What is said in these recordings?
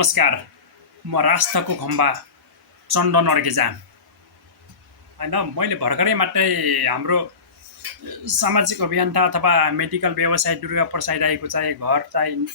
नमस्कार। म राष्ट्रको खम्बा चन्दन अर्गेजान होइन। मैले भर्खरै मात्रै हाम्रो सामाजिक अभियन्ता अथवा मेडिकल व्यवसाय दुर्गा प्रसाद राईको चाहिँ घर चाहिँ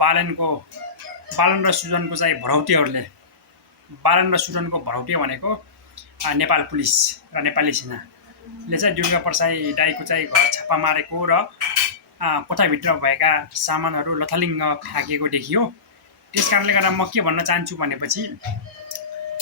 बालन र सुजनको चाहिँ भरौटेहरूले बालन र सुजनको भरौटे भनेको नेपाल पुलिस र नेपाली सेनाले चाहिँ दुर्गा प्रसाद राईको चाहिँ घर छापा मारेको र कोठाभित्र भएका सामानहरू लथालिङ्ग फ्याँकिएको देखियो। त्यस कारणले गर्दा म के भन्न चाहन्छु भनेपछि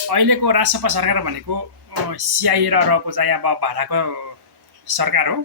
अहिलेको राजसपा सरकार भनेको सिआई र रको चाहिँ अब भाडाको सरकार हो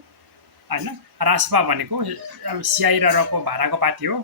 होइन। राजसपा भनेको अब सिआई र रको भाडाको पार्टी हो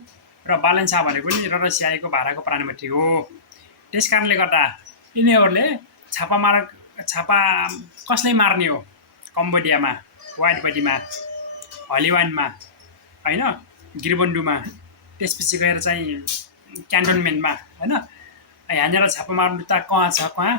र बालन शाह भनेको नि र सिआईको भाडाको प्रधानमन्त्री हो। त्यस कारणले गर्दा यिनीहरूले छापा कसले मार्ने हो? कम्बोडियामा, वाइटबडीमा, हलिवानमा होइन, गिरबन्डुमा, त्यसपछि गएर चाहिँ क्यान्टोनमेन्टमा होइन। यहाँनिर छापा मार्नु त कहाँ छ कहाँ?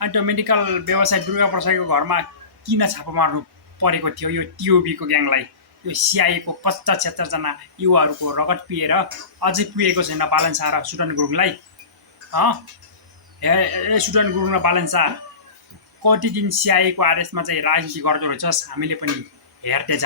अनि त्यो मेडिकल व्यवसाय दुर्गा प्रसादको घरमा किन छापा मार्नु परेको थियो? यो टिओबीको ग्याङलाई, यो सिआईको 50-76 जना युवाहरूको रगत पिएर अझै पुगेको छैन बालन शाह र सुटन गुरुङलाई। हे सुटन गुरुङ र बालन शाह कति दिन सिआईको आदेशमा चाहिँ राजनीति गर्दो रहेछस्? हामीले पनि हेर्दै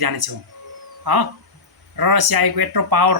जानेछौँ र सिआईको यत्रो पावर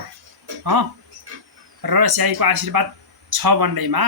र सिआईको आशीर्वाद छ भन्दैमा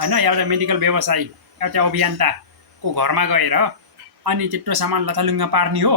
होइन। एउटा मेडिकल व्यवसाय एउटा अभियन्ताको घरमा गएर अनि त्यत्रो सामान लथालुङ्ग पार्ने हो?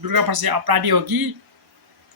दुर्गा प्रसाद अपराधी हो कि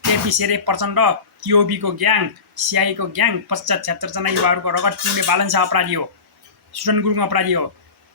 केपी शेरे प्रचण्ड, टिओबीको ग्याङ, सिआईको ग्याङ, 50-76 जना युवाहरूको रगत पिउने बालन शाह अपराधी हो, सुटन गुरुङ अपराधी हो?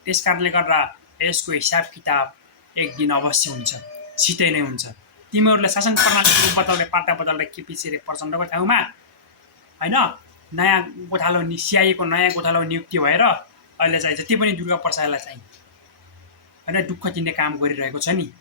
त्यस कारणले गर्दा यसको हिसाब किताब एक दिन अवश्य हुन्छ, छिटै नै हुन्छ। तिमीहरूले शासन प्रणालीको रूप पाटा बदल्दै केपी शेरे प्रचण्डको ठाउँमा होइन नयाँ गोठालो सिआईको नयाँ गोठालो नियुक्ति भएर अहिले चाहिँ जति पनि दुर्गा प्रसादलाई चाहिँ होइन दुःख दिने काम गरिरहेको छ नि,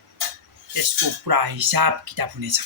यसको पुरा हिसाब किताब हुनेछ।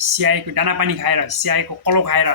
सिआईको दानापानी खाएर, सिआईको कलो खाएर,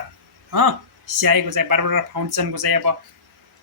सिआईको चाहिँ बारबार फाउन्डेसनको चाहिँ अब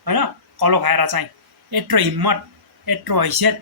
होइन कलो खाएर चाहिँ यत्रो हिम्मत, यत्रो हैसियत।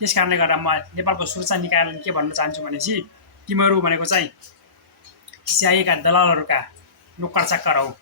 त्यस कारणले गर्दा म नेपालको सुरक्षा निकायलाई के भन्न चाहन्छु भनेपछि तिमीहरू भनेको चाहिँ सिआईका दलालहरूका नोकर चाकर हौ।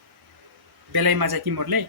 बेलैमा चाहिँ तिमीहरूले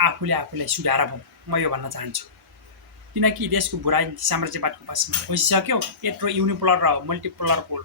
आफूलाई सुधार भऊ, म यो भन्न चाहन्छु। किनकि देशको बुराई साम्राज्यवादको पासमा बसिसक्यो। यत्रो युनिपोलर र मल्टिपोलरको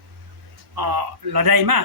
लडाइँमा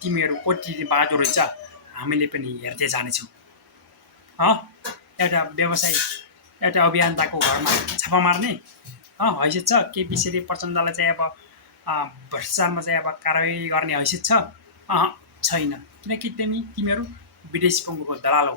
तिमीहरू कति बाँधो रहेछ हामीले पनि हेर्दै जानेछौँ। एउटा व्यवसाय एउटा अभियन्ताको घरमा छापा मार्ने हैसियत छ? केपी शेरे प्रचण्डलाई चाहिँ अब भ्रष्टाचारमा चाहिँ अब कारवाही गर्ने हैसियत छ? छैन। किनकि तिमीहरू विदेशी पङ्गुको दलाल हो,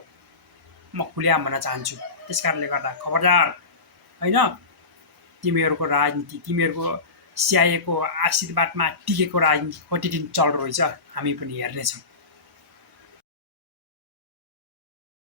म खुल्याम भन्न चाहन्छु। त्यस कारणले गर्दा खबरदार होइन। तिमीहरूको राजनीति, तिमीहरूको सिआईको आशीर्वादमा टिकेको राजनीति कति दिन चल्दो रहेछ हामी पनि हेर्नेछौँ।